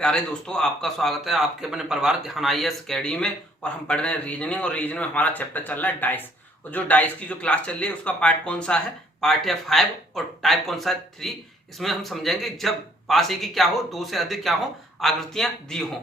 प्यारे दोस्तों, आपका स्वागत है आपके अपने परिवार ध्यान आईएएस अकेडमी में। और हम पढ़ रहे हैं रीजनिंग, और रीजनिंग में हमारा चैप्टर चल रहा है डाइस। और जो डाइस की जो क्लास चल रही है उसका पार्ट कौन सा है? पार्ट है 5 और टाइप कौन सा है? 3। इसमें हम समझेंगे जब पास एक ही क्या हो, दो से अधिक क्या हो आकृतियां दी हों।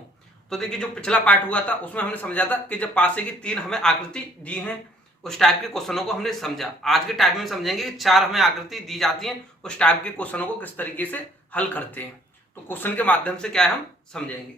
तो देखिए, जो पिछला पार्ट हुआ था उसमें हमने समझा था कि जब पास एक की 3 हमें आकृति दी है, उस टाइप के क्वेश्चनों को हमने समझा। आज के टाइप में समझेंगे कि 4 हमें आकृति दी जाती है, उस टाइप के क्वेश्चनों को किस तरीके से हल करते हैं। तो क्वेश्चन के माध्यम से क्या है हम समझेंगे।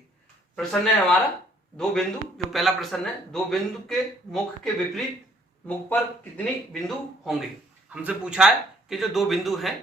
प्रश्न है हमारा दो बिंदु। जो पहला प्रश्न है, दो बिंदु के मुख के विपरीत मुख पर कितनी बिंदु होंगे। हमसे पूछा है कि जो दो बिंदु हैं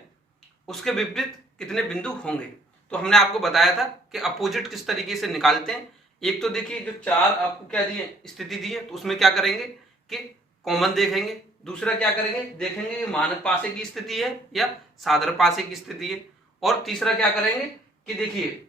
उसके विपरीत कितने बिंदु होंगे। तो हमने आपको बताया था कि अपोजिट किस तरीके से निकालते हैं। एक तो देखिए, जो 4 आपको क्या दिए, स्थिति दी है, तो उसमें क्या करेंगे कि कॉमन देखेंगे। दूसरा क्या करेंगे, देखेंगे कि मानक पासे की स्थिति है या साधारण पासे की स्थिति है। और तीसरा क्या करेंगे कि देखिए,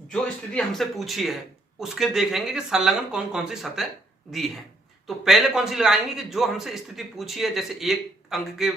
जो स्थिति हमसे पूछी है उसके देखेंगे कि संलग्न कौन कौन सी सतह दी है। तो पहले कौन सी लगाएंगे कि जो हमसे स्थिति पूछी है, जैसे एक अंक के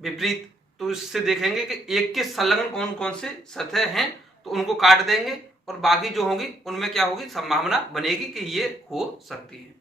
विपरीत, तो इससे देखेंगे कि एक के संलग्न कौन कौन से सतह हैं, तो उनको काट देंगे और बाकी जो होंगी उनमें क्या होगी, संभावना बनेगी कि ये हो सकती है।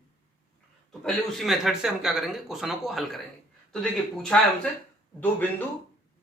तो पहले उसी मेथड से हम क्या करेंगे, क्वेश्चनों को हल करेंगे। तो देखिए, पूछा है हमसे दो बिंदु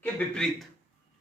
के विपरीत,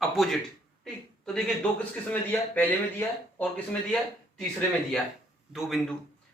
अपोजिट। ठीक, तो देखिए दो किस किस में दिया है, पहले में दिया है और किस में दिया है, तीसरे में दिया है दो बिंदु।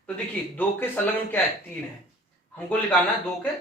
तो देखिए दो के संलग्न क्या है, 3 है। हमको निकालना है दो के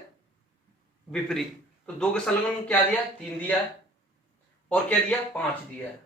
विपरीत। तो दो के संलग्न क्या दिया है, 3 दिया है। और क्या दिया, 5 दिया है।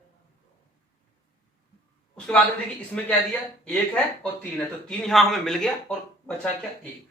उसके बाद में देखिए इसमें क्या दिया, 1 है और 3 है। तो 3 यहां हमें मिल गया और बचा क्या, 1।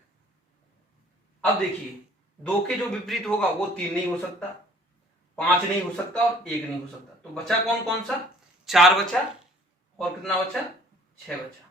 अब देखिए, दो के जो विपरीत होगा वो 3 नहीं हो सकता, 5 नहीं हो सकता और 1 नहीं हो सकता। तो बचा कौन कौन सा, 4 बचा और कितना बचा, 6 बचा।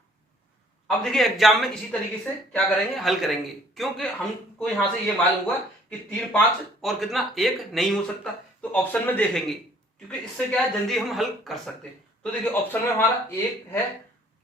अब देखिए एग्जाम में इसी तरीके से क्या करेंगे, हल करेंगे। क्योंकि हमको यहां से ये मालूम हुआ कि 3, 5 और कितना, 1 नहीं हो सकता। तो ऑप्शन में देखेंगे, क्योंकि इससे क्या है, जल्दी हम हल कर सकते हैं। तो देखिए ऑप्शन में हमारा 1 है,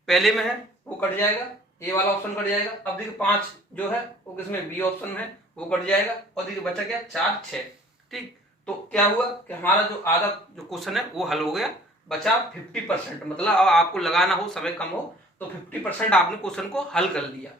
पहले में है, वो कट जाएगा, ए वाला ऑप्शन कट जाएगा। अब देखिए 5 जो है वो किसमें, बी ऑप्शन में है, वो कट जाएगा। और देखिए बचा क्या, 4, 6। ठीक, तो क्या हुआ कि हमारा जो आधा जो क्वेश्चन है वो हल हो गया। बचा 50%, मतलब अब आपको लगाना हो, समय कम हो, तो 50% आपने क्वेश्चन को हल कर लिया।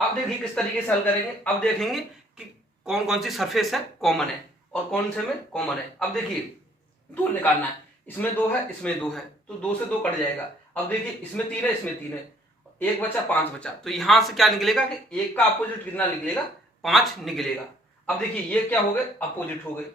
अब देखिए किस तरीके से हल करेंगे। अब देखेंगे कि कौन कौन सी सरफेस है कॉमन है और कौन से में कॉमन है। अब देखिए दो निकालना है, इसमें 2 है, इसमें 2 है, तो 2 से 2 कट जाएगा। अब देखिए इसमें 3 है, इसमें 3 है, 1 बचा, 5 बचा। तो यहां से क्या निकलेगा कि 1 का अपोजिट कितना निकलेगा, 5 निकलेगा। अब देखिए ये क्या हो गए, अपोजिट हो गए।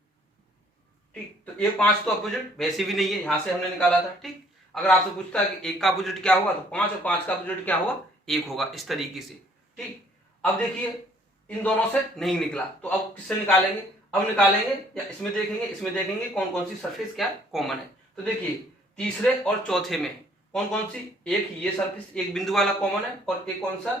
ठीक, तो ये 5 तो अपोजिट वैसे भी नहीं है, यहां से हमने निकाला था। ठीक, अगर आपसे पूछता है कि 1 का अपोजिट क्या होगा, तो 5, और 5 का अपोजिट क्या होगा, 1 होगा, इस तरीके से। ठीक, अब देखिए इन दोनों से नहीं निकला, तो अब किससे निकालेंगे, अब निकालेंगे या इसमें देखेंगे, इसमें देखेंगे कौन कौन सी सरफेस क्या कॉमन है। तो देखिए तीसरे और चौथे में कौन कौन सी, एक ये सरफेस एक बिंदु वाला कॉमन है और एक कौन सा,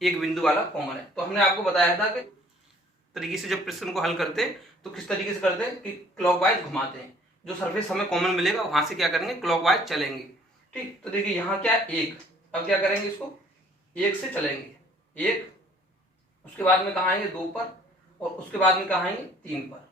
एक बिंदु वाला कॉमन है। तो हमने आपको बताया था कि तरीके से जब प्रश्न को हल करते हैं तो किस तरीके से करते हैं कि क्लॉकवाइज घुमाते हैं। जो सरफेस हमें कॉमन मिलेगा वहां से क्या करेंगे, क्लॉकवाइज चलेंगे। ठीक, तो देखिए यहाँ क्या है, 1। अब क्या करेंगे, इसको 1 से चलेंगे, 1, उसके बाद में कहाँ आएंगे, 2 पर, और उसके बाद में कहाँ आएंगे, 3 पर।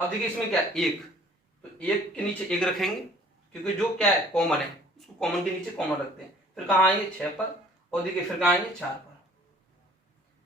अब देखिए इसमें क्या है, 1, तो 1 के नीचे 1 रखेंगे, क्योंकि जो क्या है कॉमन है उसको कॉमन के नीचे कॉमन रखते हैं। फिर कहाँ आएंगे, 6 पर, और देखिए फिर कहाँ आएंगे, 4 पर।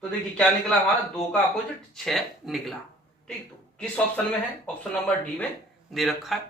तो देखिए क्या निकला हमारा, 2 का अपोजिट 6 निकला। ठीक, तो किस ऑप्शन में है, ऑप्शन नंबर डी में दे रखा है।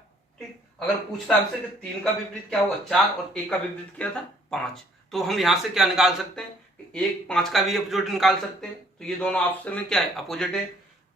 ठीक, अगर पूछता हमसे कि 3 का विपरीत क्या होगा, 4, और 1 का विपरीत क्या था, 5, तो हम यहां से क्या निकाल सकते हैं, 1, 5 का भी अपोजिट निकाल सकते हैं। तो ये दोनों आपस में क्या है, अपोजिट है।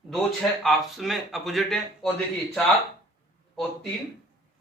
2, 6 आपस में अपोजिट है, और देखिए 4 और 3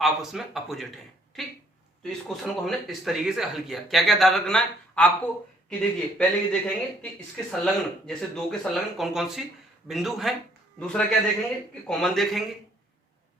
आपस में अपोजिट है। ठीक, तो इस क्वेश्चन को हमने इस तरीके से हल किया। क्या क्या ध्यान रखना है आपको कि देखिए पहले ये देखेंगे कि इसके संलग्न, जैसे 2 के संलग्न कौन कौन सी बिंदु हैं। दूसरा क्या देखेंगे कि कॉमन देखेंगे,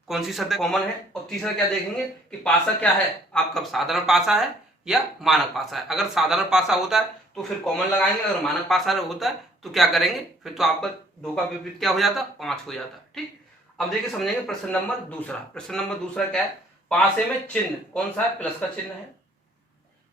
कौन सी सतह कॉमन है। और तीसरा क्या देखेंगे कि पासा क्या है आपका, साधारण पासा है या मानक पासा है। अगर साधारण पासा होता है तो फिर कॉमन लगाएंगे, अगर मानक पासा होता है तो क्या करेंगे, फिर तो आपका 2 का विपरीत क्या हो जाता, 5 हो जाता। ठीक, अब देखिए समझेंगे प्रश्न नंबर दूसरा। प्रश्न नंबर दूसरा क्या है, पासे में चिन्ह कौन सा है, प्लस का चिन्ह है,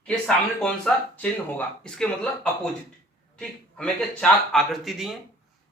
के सामने कौन सा चिन्ह होगा, इसके मतलब अपोजिट। ठीक, हमें क्या 4 आकृति दी है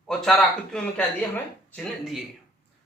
और 4 आकृतियों में क्या दिए, हमें चिन्ह दिए।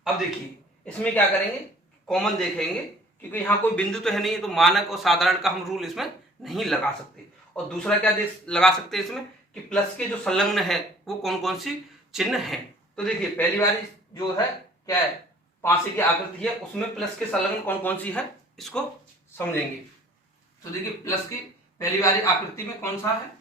अब देखिए इसमें क्या करेंगे, कॉमन देखेंगे क्योंकि यहाँ कोई बिंदु तो है नहीं, तो मानक और साधारण का हम रूल इसमें नहीं लगा सकते। और दूसरा क्या लगा सकते हैं इसमें कि प्लस के जो संलग्न है वो कौन कौन सी चिन्ह है। तो देखिए पहली बार जो है क्या है, पासे की आकृति है, उसमें प्लस के संलग्न कौन कौन सी है इसको समझेंगे। तो देखिए प्लस की पहली वाली आकृति में कौन सा है,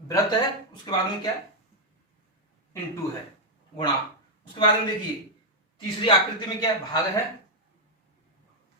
वृत्त है, उसके बाद में क्या है इंटू है, गुणा। उसके बाद में देखिए तीसरी आकृति में क्या है, भाग है,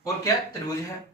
और क्या है त्रिभुज है।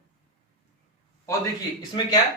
और देखिए इसमें क्या है,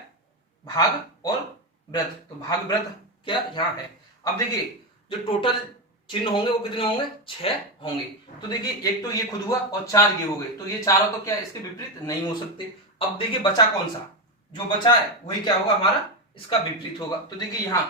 भाग और वृत्त, तो भाग वृत्त क्या यहाँ है। अब देखिए जो टोटल चिन्ह होंगे वो कितने होंगे, 6 होंगे। तो देखिए एक तो ये खुद हुआ और 4 ये हो गए, तो ये चारों तो क्या इसके विपरीत नहीं हो सकते। अब देखिए बचा कौन सा, जो बचा है वही क्या होगा हमारा, इसका विपरीत होगा। तो देखिए यहाँ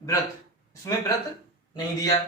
वृत्त, इसमें वृत्त नहीं दिया,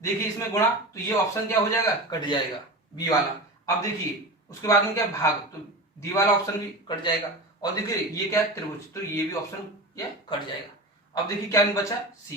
देखिए इसमें गुणा, तो ये ऑप्शन क्या हो जाएगा, कट जाएगा बी वाला। अब देखिए उसके बाद में क्या भाग, तो डी वाला ऑप्शन भी कट जाएगा। और देखिए ये क्या है त्रिभुज, तो ये भी ऑप्शन ये कट जाएगा। अब देखिए क्या नहीं बचा, सी,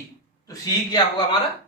तो सी क्या होगा हमारा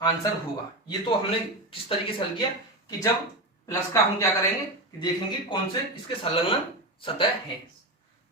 आंसर होगा। ये तो हमने किस तरीके से हल किया कि जब प्लस का हम क्या करेंगे कि देखेंगे कौन से इसके संलग्न सतह है।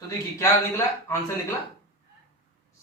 तो देखिए क्या निकला, आंसर निकला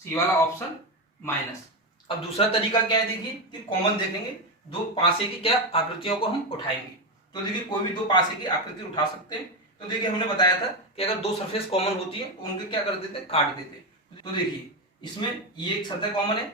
सी वाला ऑप्शन माइनस। अब दूसरा तरीका क्या है, देखिए कि कॉमन देखेंगे, दो पासे की क्या आकृतियों को हम उठाएंगे। तो देखिए कोई भी दो पासे की आकृति उठा सकते हैं। तो देखिए हमने बताया था कि अगर दो सरफेस कॉमन होती है तो उनके क्या कर देते, काट देते। तो देखिए इसमें ये एक सतह कॉमन है,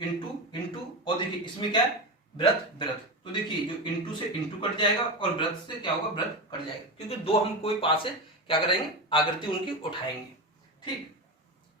इंटू इंटू, और देखिए इसमें क्या है वृत्त वृत्त, तो देखिए जो इंटू से इंटू कट जाएगा और वृत्त से क्या होगा वृत्त कट जाएगा, क्योंकि दो हम कोई पास से क्या करेंगे आकृति उनकी उठाएंगे। ठीक,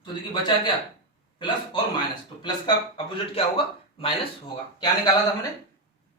तो देखिए बचा क्या प्लस और माइनस, तो प्लस का अपोजिट क्या होगा माइनस होगा। क्या निकाला था हमने,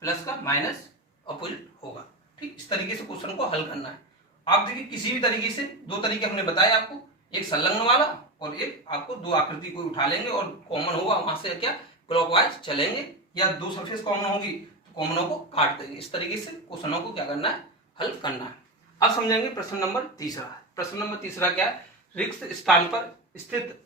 प्लस का माइनस अपोजिट होगा। ठीक, इस तरीके से क्वेश्चन को हल करना है। आप देखिए किसी भी तरीके से, दो तरीके हमने बताए आपको, एक संलग्न वाला और एक आपको दो आकृति को उठा लेंगे और कॉमन होगा वहां से क्या क्लॉकवाइज चलेंगे, या दो सरफेस कॉमन होगी तो कॉमनों को काट देंगे। इस तरीके से क्वेश्चनों को क्या करना है, हल करना है। अब समझेंगे प्रश्न नंबर तीसरा। प्रश्न नंबर तीसरा क्या है, रिक्त स्थान पर स्थित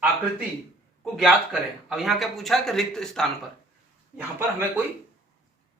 आकृति को ज्ञात करें। अब यहाँ क्या पूछा है कि रिक्त स्थान पर, यहाँ पर हमें कोई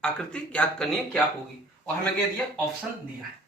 आकृति ज्ञात करनी है, क्या होगी, और हमें क्या दिया, ऑप्शन दिया है।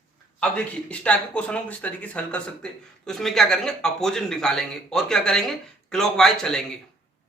अब देखिए इस टाइप के क्वेश्चनों को इस तरीके से हल कर सकते हैं। तो इसमें क्या करेंगे, अपोजिट निकालेंगे और क्या करेंगे, क्लॉकवाइज चलेंगे।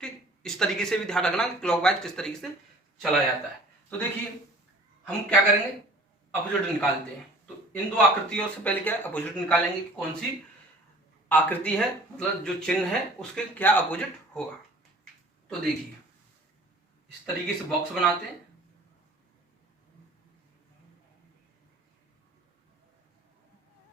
ठीक, इस तरीके से भी ध्यान रखना कि क्लॉकवाइज किस तरीके से चला जाता है। तो देखिए हम क्या करेंगे, अपोजिट निकालते हैं। तो इन दो आकृतियों से पहले क्या अपोजिट निकालेंगे कि कौन सी आकृति है, मतलब जो चिन्ह है उसके क्या अपोजिट होगा। तो देखिए इस तरीके से बॉक्स बनाते हैं।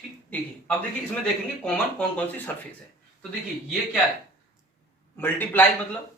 ठीक, देखिए अब देखिए इसमें देखेंगे कॉमन कौन कौन सी सरफेस है। तो देखिए ये क्या है, मल्टीप्लाई, मतलब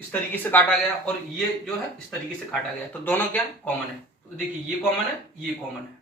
इस तरीके से काटा गया, और ये जो है इस तरीके से काटा गया, तो दोनों क्या कॉमन है। तो देखिए ये कॉमन है, ये कॉमन है,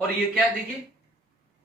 और ये क्या है, देखिए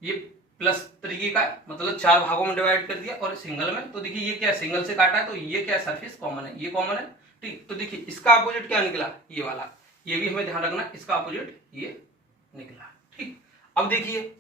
ये प्लस तरीके का है, मतलब 4 भागों में डिवाइड कर दिया और सिंगल में। तो देखिए ये क्या सिंगल से काटा है, तो ये क्या सरफेस कॉमन है, ये कॉमन है। ठीक, तो देखिए इसका अपोजिट क्या निकला, ये वाला, ये भी हमें ध्यान रखना, इसका अपोजिट ये निकला। ठीक, अब देखिए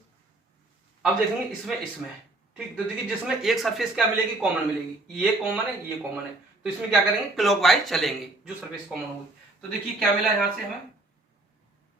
अब देखेंगे इसमें इसमें ठीक, तो देखिए जिसमें एक सरफेस क्या मिलेगी, कॉमन मिलेगी, ये कॉमन है, ये कॉमन है, तो इसमें क्या करेंगे क्लॉकवाइज चलेंगे जो सरफेस कॉमन होगी। तो देखिए क्या मिला यहां से हमें,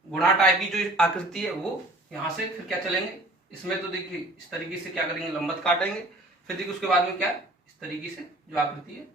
गुणा टाइप की जो आकृति है वो, यहां से फिर क्या चलेंगे इसमें, तो देखिए इस तरीके से क्या करेंगे लंबवत काटेंगे, फिर देखिए उसके बाद में क्या इस तरीके से जो आकृति है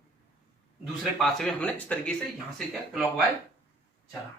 दूसरे पासे में हमने इस तरीके से यहां से क्या क्लॉकवाइज चला,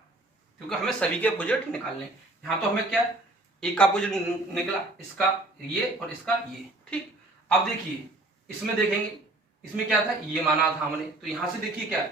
क्योंकि हमें सभी के अपोजिट निकालने। यहाँ तो हमें क्या एक का अपोजिट निकला, इसका ये और इसका ये। ठीक, अब देखिए इसमें देखेंगे, इसमें क्या था, ये माना था हमने, तो यहां से देखिए क्या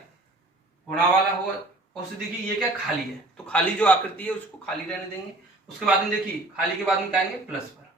गुणा वाला होगा, और से देखिए ये क्या खाली है, तो खाली जो आकृति है उसको खाली रहने देंगे। उसके बाद में देखिए खाली के बाद में क्या आएंगे प्लस पर,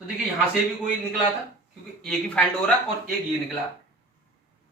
तो देखिए यहां से भी कोई निकला था क्योंकि एक ही फाइंड हो रहा है और एक ये निकला।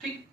ठीक,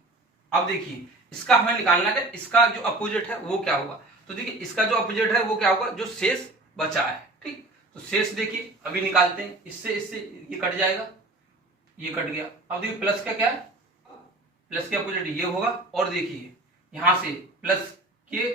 अब देखिए इसका हमें निकालना है, इसका जो अपोजिट है वो क्या होगा। तो देखिए इसका जो अपोजिट है वो क्या होगा, जो शेष बचा है। ठीक, तो शेष देखिए अभी निकालते हैं, इससे इससे ये कट जाएगा, ये कट गया। अब देखिए प्लस का क्या है, प्लस के अपोजिट ये होगा, और देखिए यहां से प्लस के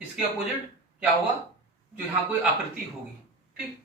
इसके अपोजिट क्या होगा, जो यहां कोई आकृति होगी। ठीक,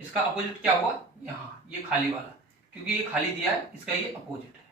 इसका अपोजिट क्या होगा, यहाँ ये खाली वाला, क्योंकि ये खाली दिया है, इसका ये अपोजिट है,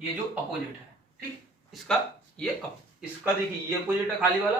ये जो अपोजिट है। ठीक, इसका ये इसका देखिए ये अपोजिट है खाली वाला।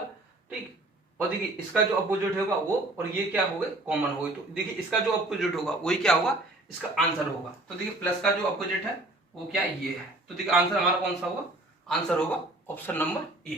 ठीक, और देखिए इसका जो अपोजिट होगा वो, और ये क्या हो गए कॉमन हो गए, तो देखिए इसका जो अपोजिट होगा वही क्या होगा, इसका आंसर होगा। तो देखिए प्लस का जो अपोजिट है वो क्या ये है, तो देखिए आंसर हमारा कौन सा होगा, आंसर होगा ऑप्शन नंबर ए।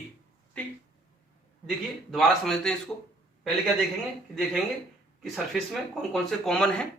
ठीक, देखिए दोबारा समझते हैं इसको। पहले क्या देखेंगे कि सरफेस में कौन कौन से कॉमन है,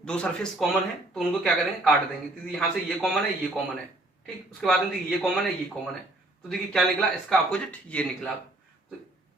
दो सरफेस कॉमन है तो उनको क्या करेंगे, काट देंगे। तो यहाँ से ये कॉमन है, ये कॉमन है। ठीक, उसके बाद में देखिए ये कॉमन है, ये कॉमन है, तो देखिए क्या निकला, इसका अपोजिट ये निकला। तो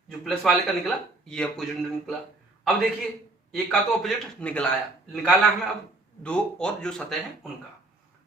जो प्लस वाले का निकला ये अपोजिट निकला। अब देखिए एक का तो अपोजिट निकाला हमें अब दो और जो सतह है उनका।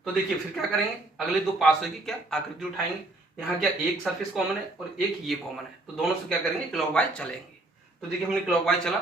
तो देखिए फिर क्या करेंगे, अगले दो पासों की क्या आकृति उठाएंगे। यहाँ क्या एक सरफेस कॉमन है और एक ये कॉमन है, तो दोनों से क्या करेंगे, क्लॉकवाइज चलेंगे। तो देखिए हमने क्लॉकवाइज चला,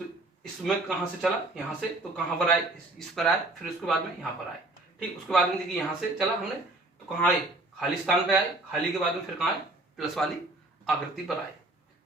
तो इसमें कहाँ से चला, यहाँ से, तो कहाँ पर आए, इस पर आए, फिर उसके बाद में यहाँ पर आए। ठीक, उसके बाद में देखिए यहाँ से चला हमने तो कहाँ आए, खाली स्थान पे आए, खाली के बाद में फिर कहाँ आए, प्लस वाली आकृति पर आए।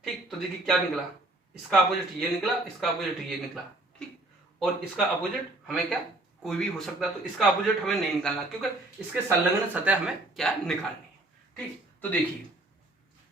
ठीक, तो देखिए क्या निकला, इसका अपोजिट ये निकला, इसका अपोजिट ये निकला। ठीक, और इसका अपोजिट हमें क्या कोई भी हो सकता है, तो इसका अपोजिट हमें नहीं निकालना क्योंकि इसके संलग्न सतह हमें क्या निकालनी है। ठीक, तो देखिए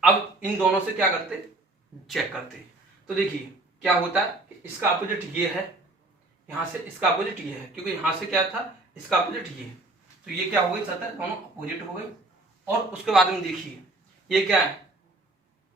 अब इन दोनों से क्या करते, चेक करते। तो देखिए क्या होता है कि इसका अपोजिट ये है, यहां से इसका अपोजिट ये है, क्योंकि यहां से क्या था, इसका अपोजिट ये, तो ये क्या हो गई, सतह दोनों अपोजिट हो गई। और उसके बाद में देखिए ये क्या है,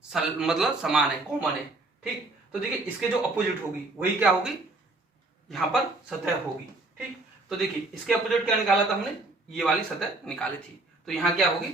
मतलब समान है, कॉमन है। ठीक, तो देखिए इसके जो अपोजिट होगी वही क्या होगी, यहाँ पर सतह होगी। ठीक, तो देखिए इसके अपोजिट क्या निकाला था हमने, ये वाली सतह निकाली थी, तो यहाँ क्या होगी,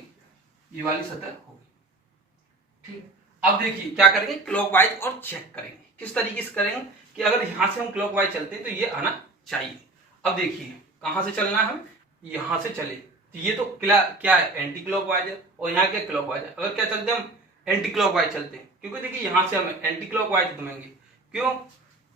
ये वाली सतह होगी। ठीक, अब देखिए क्या करेंगे, क्लॉकवाइज और चेक करेंगे। किस तरीके से करेंगे कि अगर यहां से हम क्लॉकवाइज चलते हैं तो ये आना चाहिए। अब देखिए कहां से चलना है, हमें यहां से चले, तो ये तो क्या है, एंटी क्लॉकवाइज है, और यहाँ क्या क्लॉकवाइज है। अगर क्या चलते हैं हम एंटी क्लॉकवाइज चलते हैं, क्योंकि देखिए यहां से हम एंटी क्लॉकवाइज घूमेंगे, क्यों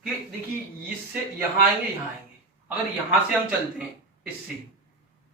कि देखिए इससे यहां आएंगे, यहां आएंगे। अगर यहां से हम चलते हैं इससे,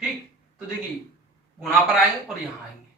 ठीक, तो देखिए गुणा पर आएंगे और यहां आएंगे।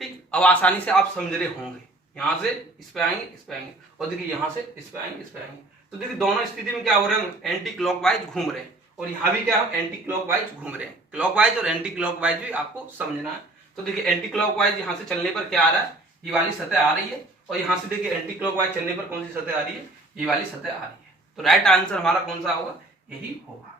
ठीक, अब आसानी से आप समझ रहे होंगे, यहां से इस पे आएंगे, इस पे आएंगे, और देखिए यहां से इस पे आएंगे, इस पे आएंगे। तो देखिए दोनों स्थिति में क्या हो रहे हैं, हम एंटी क्लॉकवाइज घूम रहे हैं, और यहाँ भी क्या हम एंटी क्लॉकवाइज घूम रहे हैं। क्लॉकवाइज और एंटी क्लॉकवाइज भी आपको समझना है। तो देखिए एंटी क्लॉकवाइज यहाँ से चलने पर क्या आ रहा है, ये वाली सतह आ रही है, और यहाँ से देखिए एंटी क्लॉकवाइज चलने पर कौन सी सतह आ रही है, ये वाली सतह आ रही है। तो राइट आंसर हमारा कौन सा होगा, यही होगा।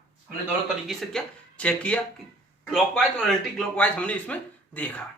हमने दोनों तरीके से क्या चेक किया कि क्लॉकवाइज और एंटी क्लॉकवाइज हमने इसमें देखा,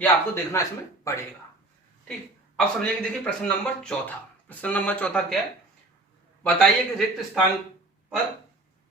ये आपको देखना इसमें पड़ेगा। ठीक, अब समझेंगे। देखिए प्रश्न नंबर चौथा, प्रश्न नंबर चौथा क्या है, बताइए कि रिक्त स्थान पर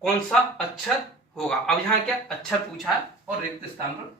कौन सा अक्षर होगा। अब यहाँ क्या अक्षर पूछा है और रिक्त स्थान पर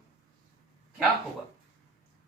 क्या होगा।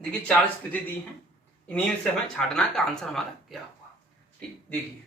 देखिए चार स्थिति दी हैं, इन्हीं में से हमें छांटना है कि आंसर हमारा क्या होगा। ठीक, देखिए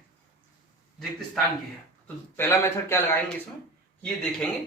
रिक्त स्थान ये है, तो पहला मेथड क्या लगाएंगे इसमें, ये देखेंगे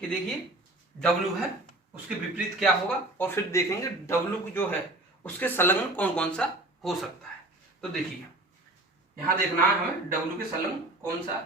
कि देखिए W है, उसके विपरीत क्या होगा, और फिर देखेंगे W जो है उसके संलग्न कौन कौन सा हो सकता है। तो देखिए यहां देखना है हमें W के संलग्न कौन सा,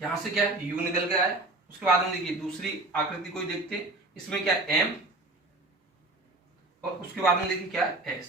यहां से क्या U निकल के आया। उसके बाद में देखिए दूसरी आकृति कोई देखते हैं, इसमें क्या M, और उसके बाद में देखिए क्या S।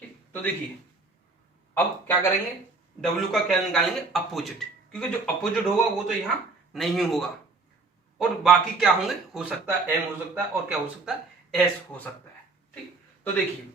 ठीक, तो देखिए अब क्या करेंगे, W का क्या निकालेंगे, अपोजिट, क्योंकि जो अपोजिट होगा वो तो यहां नहीं होगा, और बाकी क्या होंगे, हो सकता है M हो सकता है, और क्या हो सकता है S हो सकता है। ठीक, तो देखिए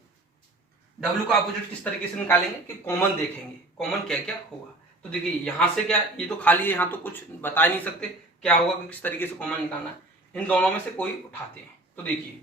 W का अपोजिट किस तरीके से निकालेंगे कि कॉमन देखेंगे, कॉमन क्या क्या होगा। तो देखिए यहां से क्या, ये तो खाली है, यहां तो कुछ बता नहीं सकते क्या होगा कि किस तरीके से कॉमन निकालना है। इन दोनों में से कोई उठाते हैं, तो देखिए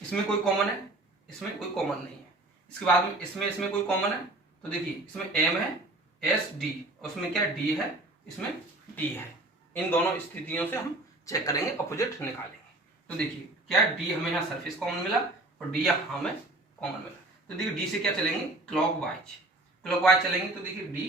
इसमें कोई कॉमन है, इसमें कोई कॉमन नहीं है। इसके बाद में इसमें कोई कॉमन है, तो देखिए इसमें M है, S D, उसमें क्या D है, इसमें D है। इन दोनों स्थितियों से हम चेक करेंगे, अपोजिट निकालेंगे। तो देखिए क्या D हमें यहाँ सरफेस कॉमन मिला और D यहाँ हमें कॉमन मिला। तो देखिए D से क्या चलेंगे, क्लॉकवाइज, क्लॉकवाइज चलेंगे। तो देखिए D,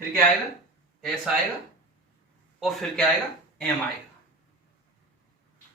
फिर क्या आएगा, S आएगा, और फिर क्या आएगा, M आएगा।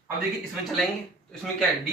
अब देखिए इसमें चलेंगे, तो इसमें क्या है D,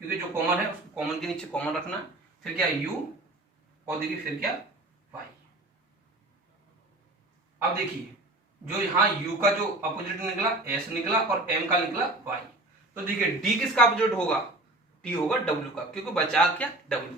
क्योंकि जो कॉमन है उसको कॉमन के नीचे कॉमन रखना। फिर क्या U, और देखिए फिर क्या Y। अब देखिए जो यहाँ U का जो अपोजिट निकला S निकला, और M का निकला Y। तो देखिए D किसका अपोजिट होगा, D होगा W का, क्योंकि बचा क्या W।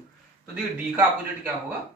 तो देखिए D का अपोजिट क्या होगा,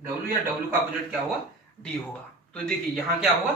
W, या W का अपोजिट क्या होगा, D होगा। तो देखिए यहाँ क्या होगा,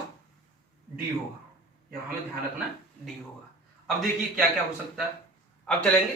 D होगा, यहाँ हमें ध्यान रखना D होगा। अब देखिए क्या क्या हो सकता है, अब चलेंगे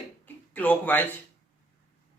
क्लॉकवाइज।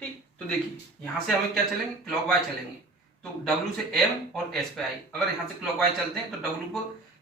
ठीक, तो देखिए यहाँ से हमें क्या चलेंगे, क्लॉकवाइज चलेंगे, तो W से M और S पे आई। अगर यहाँ से क्लॉकवाइज चलते हैं तो W को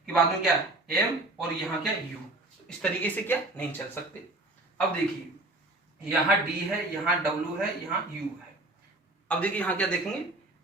के बाद में क्या है M और यहाँ क्या U, तो इस तरीके से क्या नहीं चल सकते। अब देखिए यहाँ D है, यहाँ W है, यहाँ U है। अब देखिए यहाँ क्या देखेंगे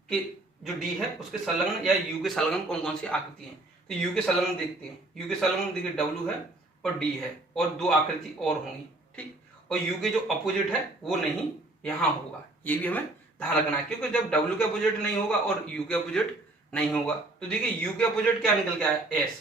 कि जो D है उसके संलग्न या U के संलग्न कौन कौन सी आकृति हैं, तो U के संलग्न देखते हैं। U के संलग्न देखिए W है और D है और दो आकृति और होंगी, ठीक। और U के जो अपोजिट है वो नहीं यहाँ होगा, ये भी हमें ध्यान रखना है, क्योंकि जब W के अपोजिट नहीं होगा और U के अपोजिट नहीं होगा तो देखिए U के अपोजिट क्या निकल के आया S,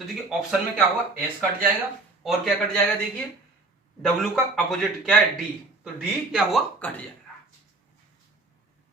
तो देखिए ऑप्शन में क्या होगा S कट जाएगा और क्या कट जाएगा, देखिए W का अपोजिट क्या है D, तो D क्या हुआ कट जाएगा,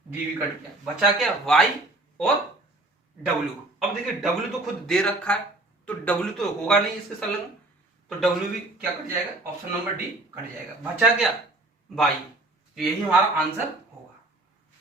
D भी कट गया, बचा क्या Y और W। अब देखिए W तो खुद दे रखा है तो W तो होगा नहीं इसके संलग्न, तो W भी क्या कट जाएगा, ऑप्शन नंबर D कट जाएगा, बचा क्या Y, तो यही हमारा आंसर होगा,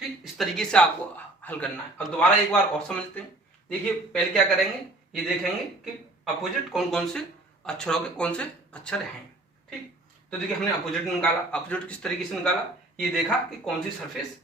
ठीक। इस तरीके से आपको हल करना है। अब दोबारा एक बार और समझते हैं। देखिए पहले क्या करेंगे, ये देखेंगे कि अपोजिट कौन कौन से अक्षरों के कौन से अक्षर हैं, ठीक। तो देखिए हमने अपोजिट निकाला, अपोजिट किस तरीके से निकाला, ये देखा कि कौन सी सरफेस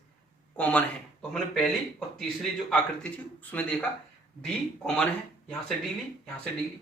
कॉमन है, तो हमने पहली और तीसरी जो आकृति थी उसमें देखा D कॉमन है, यहाँ से D ली, यहाँ से D ली,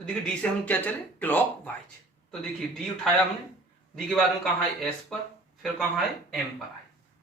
तो देखिए D से हम क्या चले क्लॉकवाइज, तो देखिए D उठाया हमने, D के बाद में कहाँ है S पर, फिर कहाँ है M पर आए,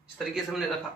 इस तरीके से हमने रखा।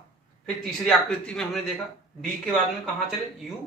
फिर तीसरी आकृति में हमने देखा D के बाद में कहाँ चले U,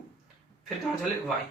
फिर कहाँ चले Y।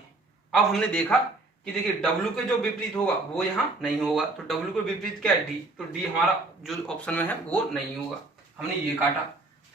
अब हमने देखा कि देखिए W के जो विपरीत होगा वो यहाँ नहीं होगा, तो W के विपरीत क्या है D, तो D हमारा जो ऑप्शन में है वो नहीं होगा, हमने ये काटा।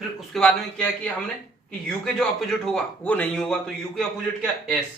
फिर उसके बाद में क्या किया हमने कि U के जो अपोजिट होगा वो नहीं होगा, तो U के अपोजिट क्या S,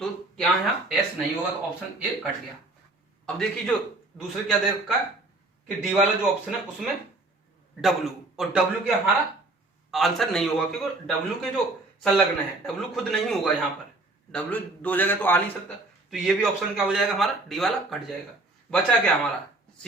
तो क्या है यहाँ S नहीं होगा, तो ऑप्शन ए कट गया। अब देखिए जो दूसरे क्या दे रखा है कि D वाला जो ऑप्शन है उसमें W, और W के हमारा आंसर नहीं होगा क्योंकि W के जो संलग्न है W खुद नहीं होगा, यहाँ पर W दो जगह तो आ नहीं सकता, तो ये भी ऑप्शन क्या हो जाएगा हमारा D वाला कट जाएगा। बचा क्या हमारा C,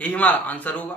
यही हमारा आंसर होगा,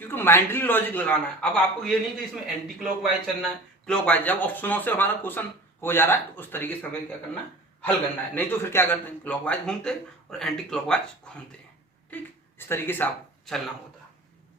क्योंकि माइंडली लॉजिक लगाना है। अब आपको ये नहीं कि इसमें एंटी क्लॉकवाइज चलना है, क्लॉकवाइज जब ऑप्शनों से हमारा क्वेश्चन हो जा रहा है तो उस तरीके से हमें क्या करना है, हल करना है, नहीं तो फिर क्या करते हैं क्लॉकवाइज घूमते हैं और एंटी क्लॉकवाइज घूमते हैं, ठीक। इस तरीके से आपको चलना होता है।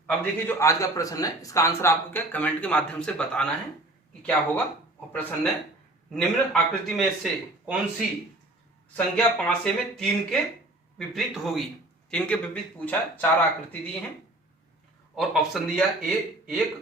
अब देखिए जो आज का प्रश्न है इसका आंसर आपको क्या कमेंट के माध्यम से बताना है कि क्या होगा। और प्रश्न है निम्न आकृति में से कौन सी संज्ञा 5 से में 3 के विपरीत होगी। 3 के विपरीत पूछा, 4 आकृति दी हैं और ऑप्शन दिया A 1,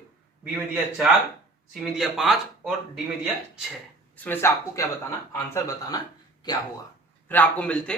B में दिया 4, C में दिया 5 और D में दिया 6। इसमें से आपको क्या बताना, आंसर बताना क्या होगा। फिर आपको मिलते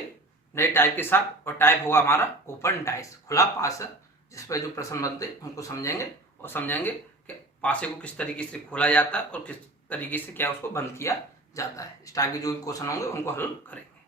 नए टाइप के साथ, और टाइप होगा हमारा ओपन डाइस, खुला पासा, जिस पर जो प्रश्न बनते उनको समझेंगे और समझेंगे कि पासे को किस तरीके से खोला जाता है और किस तरीके से क्या उसको बंद किया जाता है। इस टाइप के जो भी क्वेश्चन होंगे उनको हल करेंगे।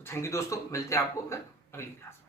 तो थैंक यू दोस्तों, मिलते हैं आपको फिर अगली क्लास में।